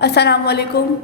Assalamualaikum.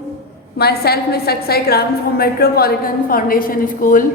Myself Miss Akshay Kram from Metropolitan Foundation School.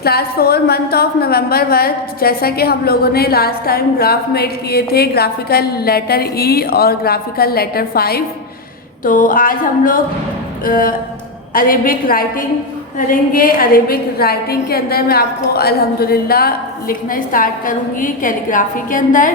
Class 4 month of November work, जैसा कि हम लोगों ने लास्ट टाइम ग्राफ मेड किए थे, ग्राफिकल लेटर ई और ग्राफिकल लेटर 5। तो आज हम लोग अरेबिक राइटिंग करेंगे। अरेबिक राइटिंग के अंदर मैं आपको अल्हम्दुलिल्लाह लिखना स्टार्ट करूँगी कैलीग्राफी के अंदर।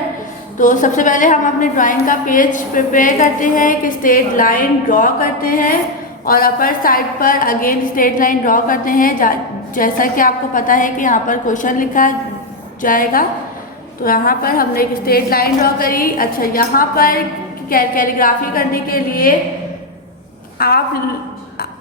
तो सबसे पहले हम अपने ड्राइंग का पेज प्रिपेयर करते हैं कि स्ट्रेट लाइन ड्रॉ करते हैं और अपर साइड पर अगेन स्ट्रेट लाइन ड्रॉ करते हैं। जैसा कि आपको पता है कि यहाँ पर क्वेश्चन लिखा जाएगा, तो यहाँ पर हमने एक स्ट्रेट लाइन ड्रॉ करी। अच्छा, यहाँ पर कैलीग्राफी करने के लिए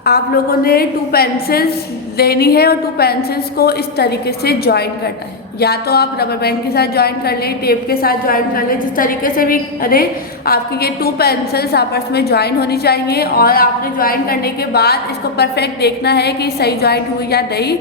आप लोगों ने 2 पेंसिल्स लेनी है और 2 पेंसिल्स को इस तरीके से ज्वाइन करना है। या तो आप रबर बैंड के साथ ज्वाइन कर लें, टेप के साथ ज्वाइन कर लें, जिस तरीके से भी करें। आपकी ये 2 पेंसिल्स आपस में ज्वाइन होनी चाहिए और आपने ज्वाइन करने के बाद इसको परफेक्ट देखना है कि सही ज्वाइन हुई या नहीं।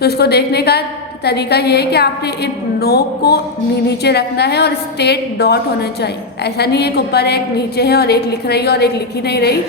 तो इसको देखने का तरीका ये है कि आपने इन नोक को नीचे रखना है और स्ट्रेट डॉट होना चाहिए। ऐसा नहीं है कि ऊपर एक नीचे है और एक लिख रही है और एक लिख ही नहीं रही,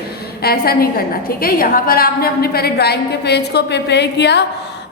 ऐसा नहीं करना, ठीक है। यहाँ पर आपने अपने पहले ड्राइंग के पेज को प्रिपेयर किया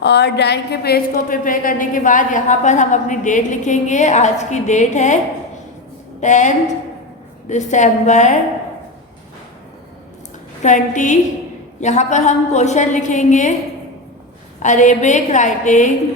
और ड्राइंग के पेज को प्रिपेयर करने के बाद यहाँ पर हम अपनी डेट लिखेंगे। आज की डेट है 10 दिसंबर 20। यहाँ पर हम क्वेश्चन लिखेंगे अरेबिक राइटिंग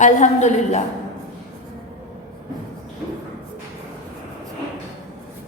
अल्हम्दुलिल्लाह,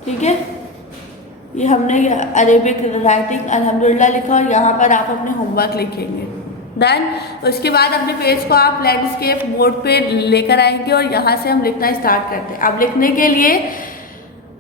ठीक है। ये हमने अरेबिक राइटिंग अल्हम्दुलिल्लाह लिखा और यहाँ पर आप अपने होमवर्क लिखेंगे। देन उसके बाद अपने पेज को आप लैंडस्केप मोड पे लेकर आएंगे और यहाँ से हम लिखना स्टार्ट करते हैं। अब लिखने के लिए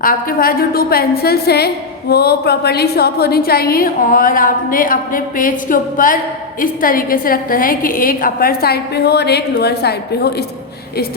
आपके पास जो 2 पेंसिल्स हैं वो प्रॉपर्ली शॉर्प होनी चाहिए और आपने अपने पेज के ऊपर इस तरीके से रखना है कि एक अपर साइड पे हो और एक लोअर साइड पे हो। इस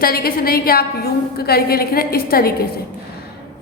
तरीके से नहीं कि आप यूं करके लिख रहे हैं, इस तरीके से।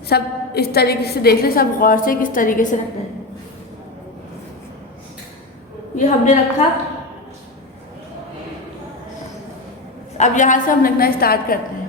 सब इस तरीके से देख लें, सब गौर से किस तरीके से रखना है। ये हमने रखा। अब यहाँ से हम लिखना स्टार्ट करते हैं।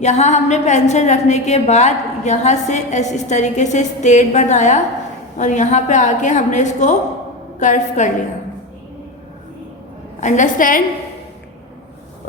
यहाँ हमने पेंसिल रखने के बाद यहाँ से इस तरीके से स्ट्रेट बनाया और यहाँ पे आके हमने इसको कर्व कर लिया। अंडरस्टैंड।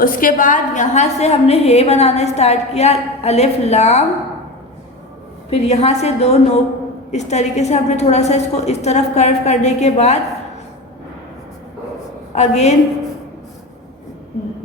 उसके बाद यहाँ से हमने हे बनाना स्टार्ट किया, अलिफ लाम। फिर यहाँ से 2 नोक इस तरीके से हमने थोड़ा सा इसको इस तरफ कर्व करने के बाद अगेन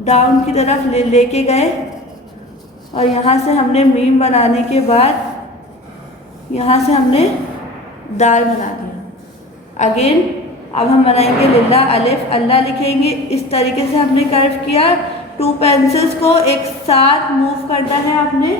डाउन की तरफ लेके गए और यहाँ से हमने मीम बनाने के बाद यहाँ से हमने दाल बना दिया। अगेन अब हम बनाएंगे लिल्ला, अलिफ अल्लाह लिखेंगे। इस तरीके से हमने कर्व किया। 2 पेंसिल्स को एक साथ मूव करना है आपने,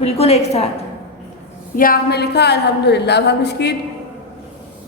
बिल्कुल एक साथ। यह आपने लिखा अल्हम्दुलिल्लाह। अब हम इसकी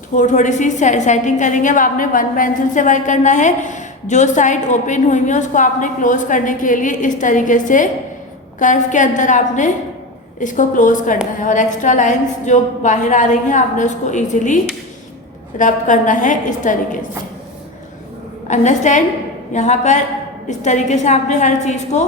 थोड़ी सी सेटिंग करेंगे। अब आपने 1 पेंसिल से वर्क करना है। जो साइड ओपन हुई है उसको आपने क्लोज करने के लिए इस तरीके से कर्व के अंदर आपने इसको क्लोज करना है और एक्स्ट्रा लाइंस जो बाहर आ रही हैं आपने उसको इजीली रब करना है इस तरीके से। अंडरस्टैंड। यहाँ पर इस तरीके से आपने हर चीज़ को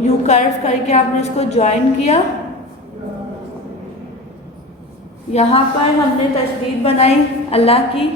यूँ कर्व करके आपने इसको ज्वाइन किया। यहाँ पर हमने तस्वीर बनाई अल्लाह की।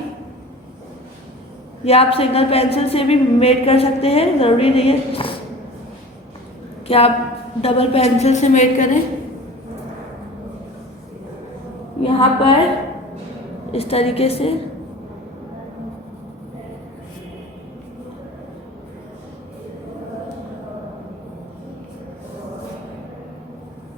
या आप सिंगल पेंसिल से भी मेड कर सकते हैं, ज़रूरी नहीं है कि आप डबल पेंसिल से मेड करें। यहाँ पर इस तरीके से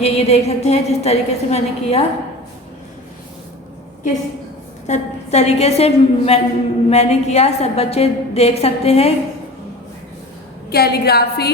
ये देख सकते हैं जिस तरीके से मैंने किया, किस तरीके से मैंने किया सब बच्चे देख सकते हैं। कैलीग्राफी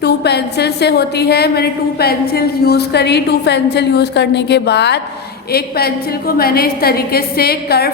2 पेंसिल से होती है। मैंने 2 पेंसिल यूज़ करी। 2 पेंसिल यूज़ करने के बाद एक पेंसिल को मैंने इस तरीके से कर्व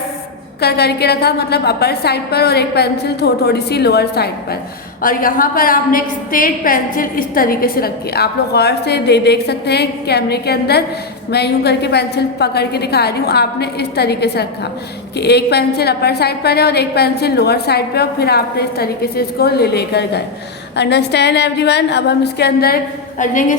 करके रखा, मतलब अपर साइड पर, और एक पेंसिल थोड़ी सी लोअर साइड पर। और यहाँ पर आपने एक स्ट्रेट पेंसिल इस तरीके से रखी है। आप लोग गौर से देख सकते हैं कैमरे के अंदर, मैं यूँ करके पेंसिल पकड़ के दिखा रही हूँ। आपने इस तरीके से रखा कि एक पेंसिल अपर साइड पर है और एक पेंसिल लोअर साइड पे, और फिर आपने इस तरीके से इसको लेकर गए। Understand everyone. अब हम इसके अंदर कलरिंग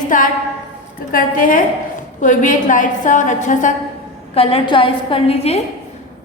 स्टार्ट करते हैं। कोई भी एक लाइट सा और अच्छा सा कलर चॉइस कर लीजिए,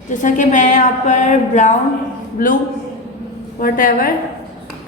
जैसा कि मैं यहाँ पर ब्राउन, ब्लू, व्हाटएवर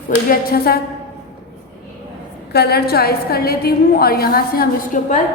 कोई भी अच्छा सा कलर चॉइस कर लेती हूँ। और यहाँ से हम इसके ऊपर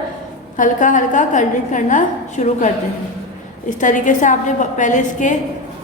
हल्का हल्का कलरिंग करना शुरू करते हैं। इस तरीके से आपने पहले इसके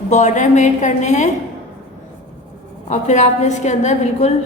बॉर्डर मेड करने हैं और फिर आपने इसके अंदर बिल्कुल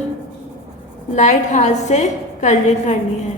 लाइट हाथ से कलरिंग करनी है।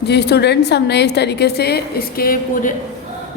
जी स्टूडेंट्स, हमने इस तरीके से इसके पूरे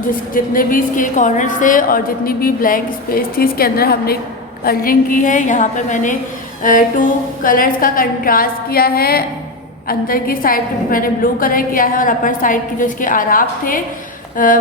जितने भी इसके कॉर्नर्स थे और जितनी भी ब्लैंक स्पेस थी इसके अंदर हमने कलरिंग की है। यहाँ पर मैंने 2 कलर्स का कंट्रास्ट किया है। अंदर की साइड पे मैंने ब्लू कलर किया है और अपर साइड की जो इसके आराफ थे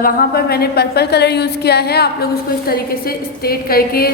वहाँ पर मैंने पर्पल कलर यूज़ किया है। आप लोग उसको इस तरीके से स्ट्रेट करके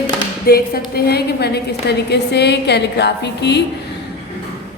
देख सकते हैं कि मैंने किस तरीके से कैलीग्राफी की।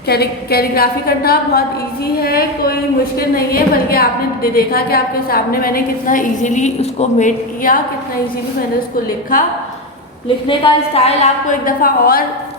कैलीग्राफी करना बहुत इजी है, कोई मुश्किल नहीं है, बल्कि आपने देखा कि आपके सामने मैंने कितना इजीली उसको मेड किया, कितना इजीली मैंने उसको लिखा। लिखने का स्टाइल आपको एक दफ़ा और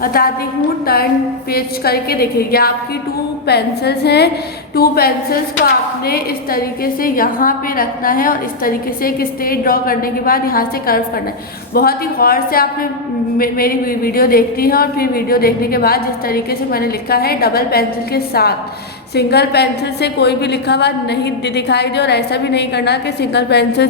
बताती हूँ। टर्न पेज करके देखिए, आपकी 2 पेंसिल्स हैं। 2 पेंसिल्स को आपने इस तरीके से यहाँ पे रखना है और इस तरीके से एक स्ट्रेट ड्रॉ करने के बाद यहाँ से कर्व करना है। बहुत ही गौर से आपने मेरी वीडियो देखती है और फिर वीडियो देखने के बाद जिस तरीके से मैंने लिखा है डबल पेंसिल के साथ, सिंगल पेंसिल से कोई भी लिखा हुआ नहीं दिखाई दे। और ऐसा भी नहीं करना कि सिंगल पेंसिल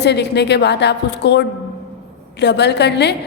से लिखने के बाद आप उसको डबल कर लें।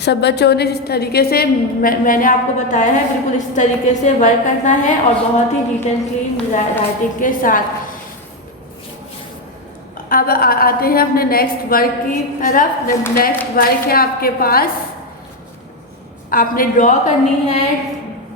सब बच्चों ने जिस तरीके से मैंने आपको बताया है बिल्कुल इस तरीके से वर्क करना है और बहुत ही नीट एंड क्लीन राइटिंग के साथ। अब आते हैं अपने नेक्स्ट वर्क की तरफ। नेक्स्ट वर्क है आपके पास, आपने ड्रॉ करनी है।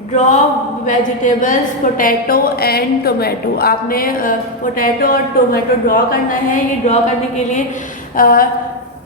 Draw vegetables potato and tomato. आपने पोटैटो और टोमेटो ड्रॉ करना है। ये ड्रॉ करने के लिए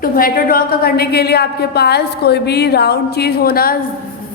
टोमेटो ड्रॉ करने के लिए आपके पास कोई भी राउंड चीज़ होना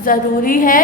ज़रूरी है।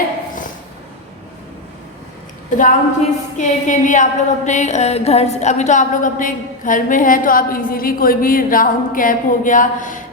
राउंड चीज़ के लिए आप लोग अपने घर से, अभी तो आप लोग अपने घर में हैं तो आप इजीली कोई भी राउंड कैप हो गया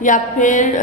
या फिर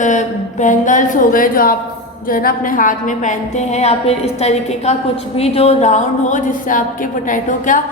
बैंगल्स हो गए जो आप जो है ना अपने हाथ में पहनते हैं, या फिर इस तरीके का कुछ भी जो राउंड हो जिससे आपके पोटैटो का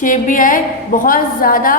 शेप भी आए। बहुत ज़्यादा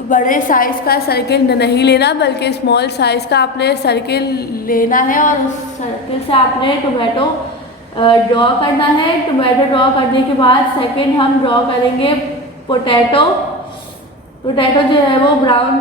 बड़े साइज़ का सर्किल नहीं लेना, बल्कि स्मॉल साइज़ का आपने सर्किल लेना है और उस सर्किल से आपने टोमेटो ड्रॉ करना है। टोमेटो ड्रॉ करने के बाद सेकंड हम ड्रॉ करेंगे पोटैटो। पोटैटो जो है वो ब्राउन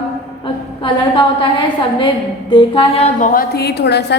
कलर का होता है, सबने देखा है, और बहुत ही थोड़ा सा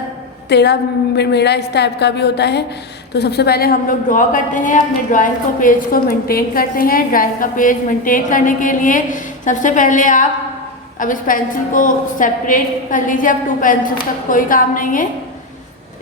टेढ़ा मेढ़ा इस टाइप का भी होता है। तो सबसे पहले हम लोग ड्रॉ करते हैं, अपने ड्राइंग को पेज को मेंटेन करते हैं। ड्राइंग का पेज मेंटेन करने के लिए सबसे पहले आप अब इस पेंसिल को सेपरेट कर लीजिए। अब 2 पेंसिल का कोई काम नहीं है।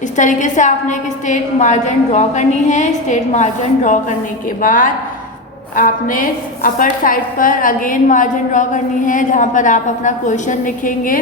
इस तरीके से आपने एक स्ट्रेट मार्जिन ड्रॉ करनी है। स्ट्रेट मार्जिन ड्रॉ करने के बाद आपने अपर साइड पर अगेन मार्जिन ड्रॉ करनी है, जहाँ पर आप अपना क्वेश्चन लिखेंगे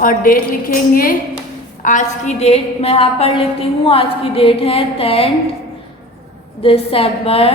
और डेट लिखेंगे। आज की डेट मैं यहाँ पर लिखती हूँ। आज की डेट है 10 दिसंबर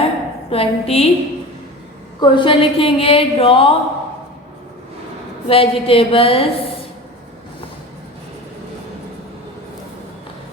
20। क्वेश्चन लिखेंगे ड्रॉ वेजिटेबल्स,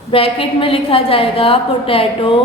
ब्रैकेट में लिखा जाएगा पोटैटो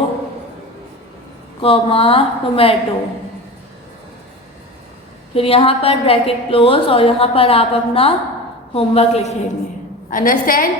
कॉमा टोमेटो, फिर यहाँ पर ब्रैकेट क्लोज और यहाँ पर आप अपना होमवर्क लिखेंगे। अंडरस्टैंड?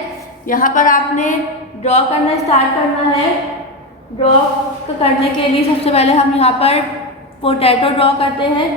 यहाँ पर आपने ड्रॉ करना स्टार्ट करना है। ड्रॉ करने के लिए सबसे पहले हम यहाँ पर पोटैटो ड्रॉ करते हैं।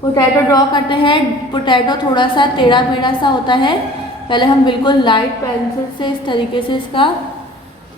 पोटैटो ड्रॉ करते हैं। पोटैटो थोड़ा सा टेढ़ा मेढ़ा सा होता है। पहले हम बिल्कुल लाइट पेंसिल से इस तरीके से इसका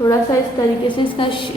थोड़ा सा इस तरीके से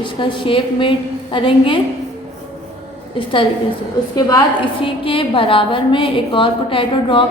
इसका शेप मेड करेंगे इस तरीके से। उसके बाद इसी के बराबर में एक और पोटैटो ड्रॉ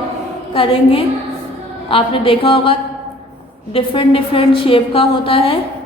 करेंगे। आपने देखा होगा डिफरेंट शेप का होता है।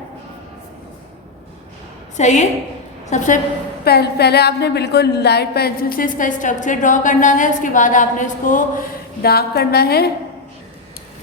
सही है। सबसे पहले आपने बिल्कुल लाइट पेंसिल से इसका स्ट्रक्चर ड्रॉ करना है, उसके बाद आपने इसको डार्क करना है।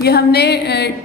ये हमने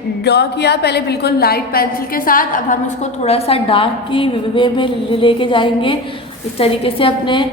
ड्रॉ किया पहले बिल्कुल लाइट पेंसिल के साथ, अब हम इसको थोड़ा सा डार्क की वे में लेके जाएंगे इस तरीके से अपने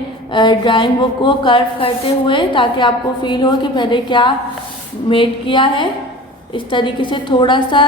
ड्राइंग बुक को कर्व करते हुए, ताकि आपको फील हो कि मैंने क्या मेड किया है। इस तरीके से थोड़ा सा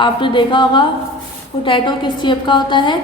आपने देखा होगा पोटैटो किस शेप का होता है,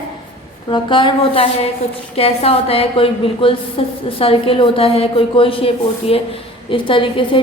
थोड़ा कर्व होता है, कुछ कैसा होता है, कोई बिल्कुल सर्किल होता है, कोई शेप होती है। इस तरीके से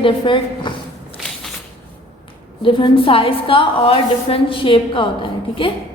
डिफरेंट साइज का और डिफरेंट शेप का होता है। ठीक है,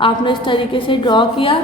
आपने इस तरीके से ड्रॉ किया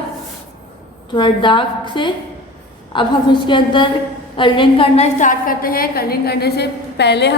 थोड़ा डार्क से। अब हम इसके अंदर कलरिंग करना स्टार्ट करते हैं। कलरिंग करने से पहले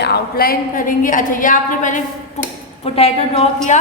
आउटलाइन करेंगे। अच्छा, ये आपने पहले पोटैटो ड्रॉ किया,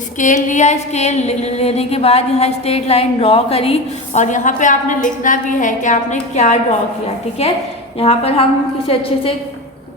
स्केल लिया, स्केल लेने के बाद यहाँ स्ट्रेट लाइन ड्रॉ करी, और यहाँ पे आपने लिखना भी है कि आपने क्या ड्रॉ किया। ठीक है, यहाँ पर हम किसी अच्छे से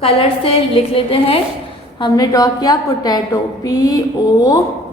कलर से लिख लेते हैं। हमने ड्रॉ किया पोटैटो, POTATO,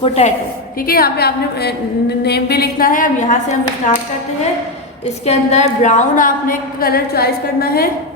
पोटैटो। ठीक है, यहाँ पे आपने नेम भी लिखना है। अब यहाँ से हम स्टार्ट करते हैं। इसके अंदर ब्राउन आपने कलर चॉइस करना है।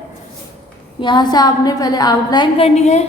यहाँ से आपने पहले आउटलाइन करनी है।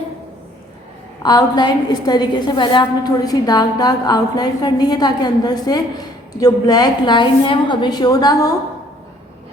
आउटलाइन इस तरीके से पहले आपने थोड़ी सी डार्क आउटलाइन करनी है, ताकि अंदर से जो ब्लैक लाइन है वो हमें शो ना हो।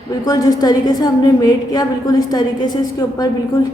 बिल्कुल जिस तरीके से हमने मेड किया बिल्कुल इस तरीके से इसके ऊपर बिल्कुल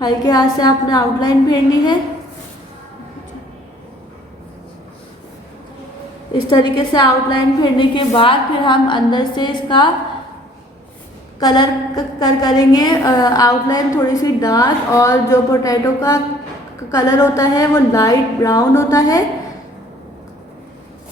हल्के हाथ से आपने आउटलाइन फेरनी है। इस तरीके से आउटलाइन फेरने के बाद फिर हम अंदर से इसका कलर करेंगे। आउटलाइन थोड़ी सी डार्क, और जो पोटैटो का कलर होता है वो लाइट ब्राउन होता है।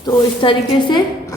तो इस तरीके से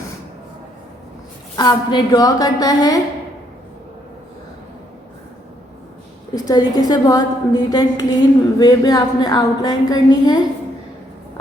आपने ड्रॉ करना है। इस तरीके से बहुत नीट एंड क्लीन वे में आपने आउटलाइन करनी है।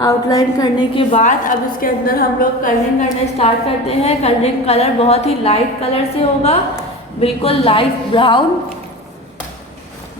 आउटलाइन करने के बाद अब इसके अंदर हम लोग कलरिंग करना स्टार्ट करते हैं। कलरिंग कलर बहुत ही लाइट कलर से होगा, बिल्कुल लाइट ब्राउन।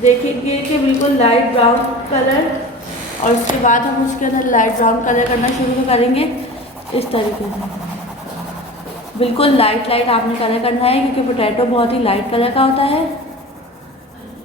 देखिए कि बिल्कुल लाइट ब्राउन कलर, और उसके बाद हम उसके अंदर लाइट ब्राउन कलर करना शुरू करेंगे इस तरीके से। बिल्कुल लाइट आपने कलर करना है, क्योंकि पोटैटो बहुत ही लाइट कलर का होता है।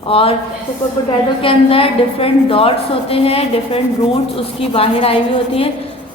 और पोटैटो के अंदर डिफरेंट डॉट्स होते हैं, डिफरेंट रूट्स उसकी बाहर आई हुई होती है,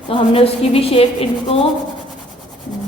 तो हमने उसकी भी शेप इनको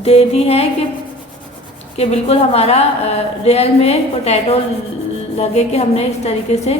दे दी है कि बिल्कुल हमारा रियल में पोटैटो लगे कि हमने इस तरीके से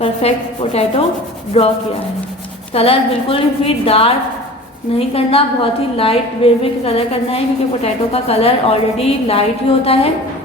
परफेक्ट पोटैटो ड्रॉ किया है। कलर बिल्कुल भी डार्क नहीं करना, बहुत ही लाइट वे में कलर करना है, क्योंकि पोटैटो का कलर ऑलरेडी लाइट ही होता है।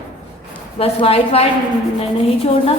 बस वाइट नहीं छोड़ना,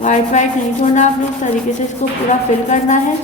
वाइट नहीं छोड़ना। आपने इस तरीके से इसको पूरा फिल करना है,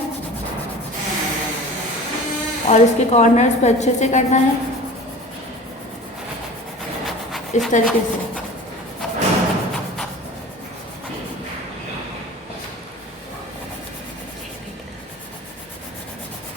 और इसके कॉर्नर्स पे अच्छे से करना है इस तरीके से।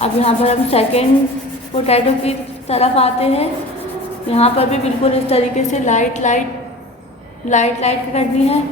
अब यहाँ पर हम सेकेंड पोटैटो की तरफ आते हैं। यहाँ पर भी बिल्कुल इस तरीके से लाइट करनी है।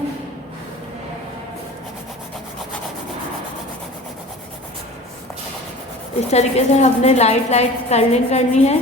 इस तरीके से हमने लाइट कलरिंग करनी है,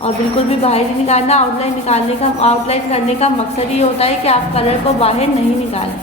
और बिल्कुल भी बाहर नहीं निकालना। आउटलाइन करने का मकसद ये होता है कि आप कलर को बाहर नहीं निकालें।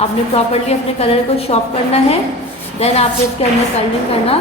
आपने प्रॉपर्ली अपने कलर को शॉप करना है, देन आपने इसके अंदर कलरिंग करना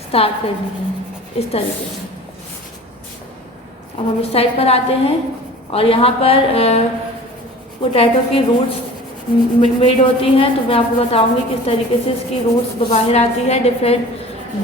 स्टार्ट करनी है इस तरीके से। अब हम इस साइड पर आते हैं, और यहाँ पर पोटैटो की रूट्स मेड होती हैं, तो मैं आपको बताऊंगी किस तरीके से इसकी रूट्स बाहर आती है। डिफरेंट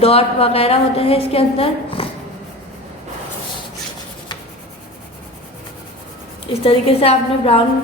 डॉट वगैरह होते हैं इसके अंदर। इस तरीके से आपने ब्राउन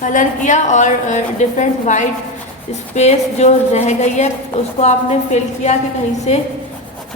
कलर किया, और डिफरेंट वाइट स्पेस जो रह गई है उसको आपने फिल किया कि कहीं से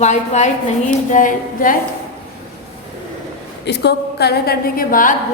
वाइट नहीं रह जाए। इसको कलर करने के बाद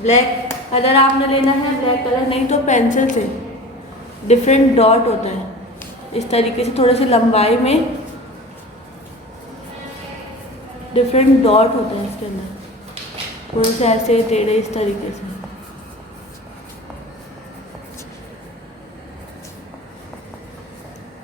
ब्लैक कलर आपने लेना है। ब्लैक कलर नहीं तो पेंसिल से डिफरेंट डॉट होता है इस तरीके से, थोड़े से लंबाई में डिफरेंट डॉट होते हैं इसके अंदर, थोड़े से ऐसे टेढ़े इस तरीके से।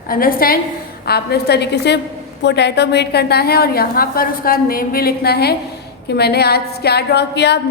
अंडरस्टैंड? आपने इस तरीके से पोटैटो मेड करना है और यहाँ पर उसका नेम भी लिखना है कि मैंने आज क्या ड्रॉ किया। अब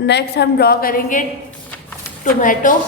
नेक्स्ट हम ड्रॉ करेंगे टोमेटो।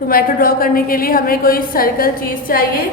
टोमेटो ड्रॉ करने के लिए हमें कोई सर्कल चीज़ चाहिए,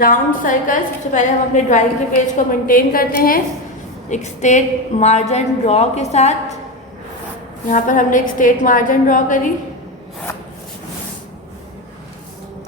राउंड सर्कल। सबसे पहले हम अपने ड्राइंग के पेज को मेंटेन करते हैं एक स्ट्रेट मार्जिन ड्रॉ के साथ। यहाँ पर हमने एक स्ट्रेट मार्जिन ड्रॉ करी।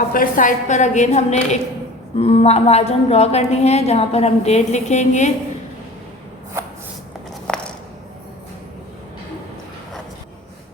अपर साइड पर अगेन हमने एक मार्जिन ड्रॉ करनी है जहाँ पर हम डेट लिखेंगे।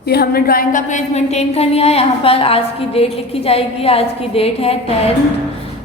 ये हमने ड्राइंग का पेज मेंटेन कर लिया है। यहाँ पर आज की डेट लिखी जाएगी। आज की डेट है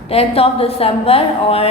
10th ऑफ दिसंबर और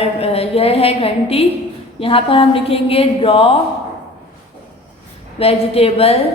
यह है 20। यहाँ पर हम लिखेंगे ड्रॉ वेजिटेबल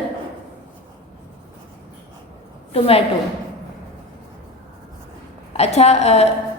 टोमेटो। अच्छा,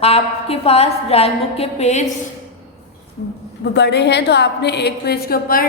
आपके पास ड्राइंग बुक के पेज बड़े हैं तो आपने एक पेज के ऊपर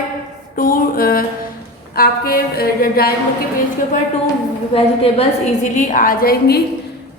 आपके ड्राइंग बुक के पेज के ऊपर 2 वेजिटेबल्स इजीली आ जाएंगी,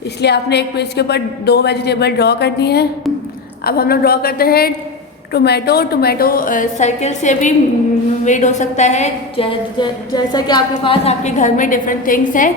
इसलिए आपने एक पेज के ऊपर 2 वेजिटेबल ड्रॉ करनी है। अब हम लोग ड्रॉ करते हैं टोमेटो। टोमेटो सर्किल से भी मेड हो सकता है, जैसा कि आपके पास आपके घर में डिफरेंट थिंग्स हैं,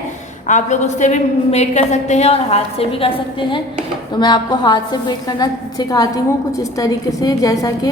आप लोग उससे भी मेड कर सकते हैं और हाथ से भी कर सकते हैं। तो मैं आपको हाथ से मेड करना सिखाती हूँ कुछ इस तरीके से, जैसा कि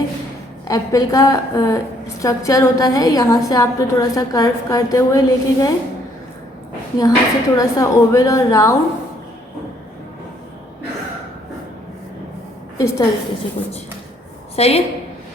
एप्पल का स्ट्रक्चर होता है। यहाँ से आपने थोड़ा सा कर्व करते हुए लेके गए, यहाँ से थोड़ा सा ओवल और राउंड, इस तरीके से कुछ। सही है?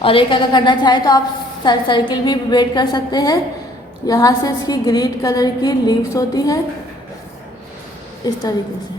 और एक अगर करना चाहे तो आप सर्किल भी मेड कर सकते हैं। यहाँ से इसकी ग्रीन कलर की लीव्स होती है, इस तरीके से।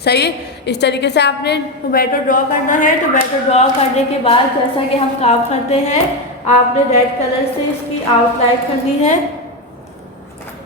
सही है? इस तरीके से आपने टोमेटो ड्रॉ करना है। टोमेटो ड्रॉ करने के बाद जैसा कि हम काम करते हैं, आपने रेड कलर से इसकी आउटलाइन करनी है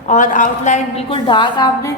और आउटलाइन बिल्कुल डार्क आपने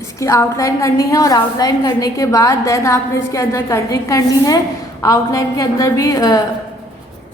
इसकी आउटलाइन करनी है। और आउटलाइन करने के बाद देन आपने इसके अंदर कलरिंग करनी है। आउटलाइन के अंदर भी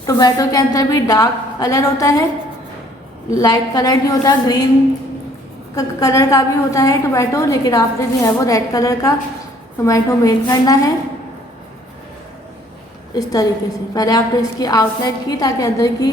टोमेटो के अंदर भी डार्क कलर होता है, लाइट कलर नहीं होता, ग्रीन कलर का भी होता है टोमेटो, लेकिन आपने जो है वो रेड कलर का टोमेटो मेड करना है इस तरीके से। पहले आपने इसकी आउटलाइन की ताकि अंदर की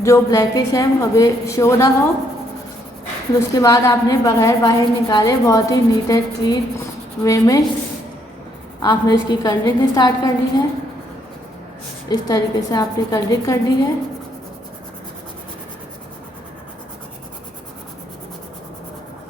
जो ब्लैकिश है वो हमें शो ना हो। फिर उसके बाद आपने बगैर बाहर निकाले बहुत ही नीट एंड क्लीन वे में आपने इसकी कलरिंग स्टार्ट करनी है। इस तरीके से आपने कलरिंग करनी है।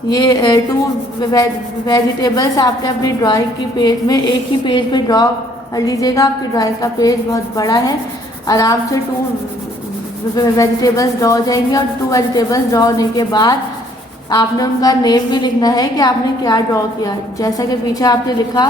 ये 2 वेजिटेबल्स आपने अपनी ड्राइंग की पेज में एक ही पेज पे ड्रॉ कर लीजिएगा। आपकी ड्राइंग का पेज बहुत बड़ा है, आराम से 2 वेजिटेबल्स ड्रॉ हो जाएंगे। और 2 वेजिटेबल्स ड्रॉ होने के बाद आपने उनका नेम भी लिखना है कि आपने क्या ड्रॉ किया। जैसा कि पीछे आपने लिखा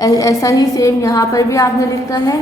ऐसा ही सेम यहाँ पर भी आपने लिखना है।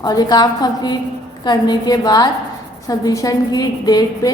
और ये काम कंप्लीट करने के बाद सबमिशन की डेट पे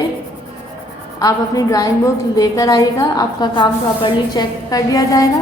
आप अपनी ड्राइंग बुक लेकर आइएगा। आपका काम प्रॉपर्ली चेक कर लिया जाएगा।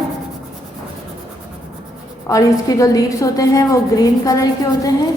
और इसके जो लीव्स होते हैं वो ग्रीन कलर के होते हैं।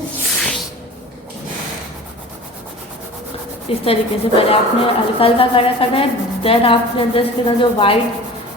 इस तरीके से पहले आपने हल्का हल्का कलर करना है, देन आपके अंदर इसके अंदर जो वाइट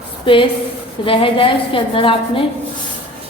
स्पेस रह जाए उसके अंदर आपने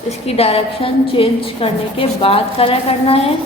इसकी डायरेक्शन चेंज करने के बाद कलर करना है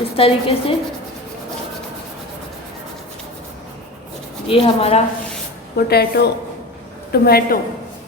इस तरीके से। ये हमारा टोमेटो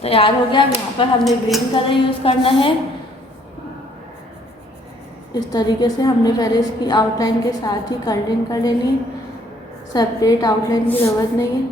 तैयार हो गया। यहाँ पर हमने ग्रीन कलर यूज़ करना है। इस तरीके से हमने पहले इसकी आउटलाइन के साथ ही कलरिंग कर लेनी, सेपरेट आउटलाइन की ज़रूरत नहीं है।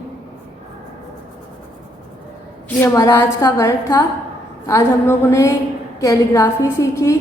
ये हमारा आज का वर्क था। आज हम लोगों ने कैलीग्राफी सीखी,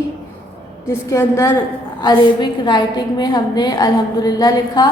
जिसके अंदर अरेबिक राइटिंग में हमने अल्हम्दुलिल्लाह लिखा।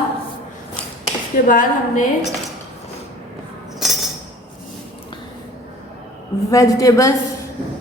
उसके बाद हमने वेजिटेबल्स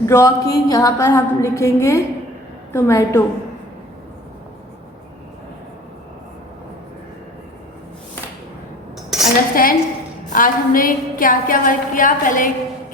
ड्रॉ की। यहाँ पर हम लिखेंगे टोमेटो। अंडरस्टैंड? आज हमने क्या क्या वर्क किया। पहले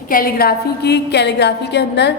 कैलीग्राफी की। कैलीग्राफी के अंदर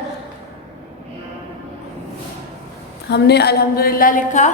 हमने अल्हम्दुलिल्लाह लिखा।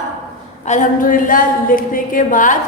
अल्हम्दुलिल्लाह लिखने के बाद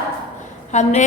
हमने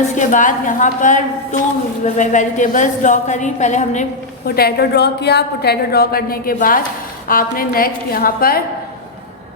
उसके बाद यहाँ पर 2 वेजिटेबल्स ड्रॉ करी। पहले हमने पोटैटो ड्रॉ किया। पोटैटो ड्रॉ करने के बाद आपने नेक्स्ट यहाँ पर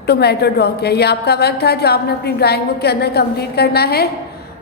टोमेटो ड्रॉ किया। ये आपका वर्क था जो आपने अपनी ड्राइंग बुक के अंदर कंप्लीट करना है।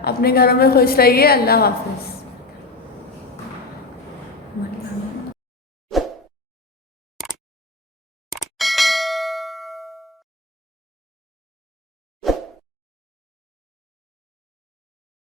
अपने घरों में खुश रहिए। अल्लाह हाफिज़।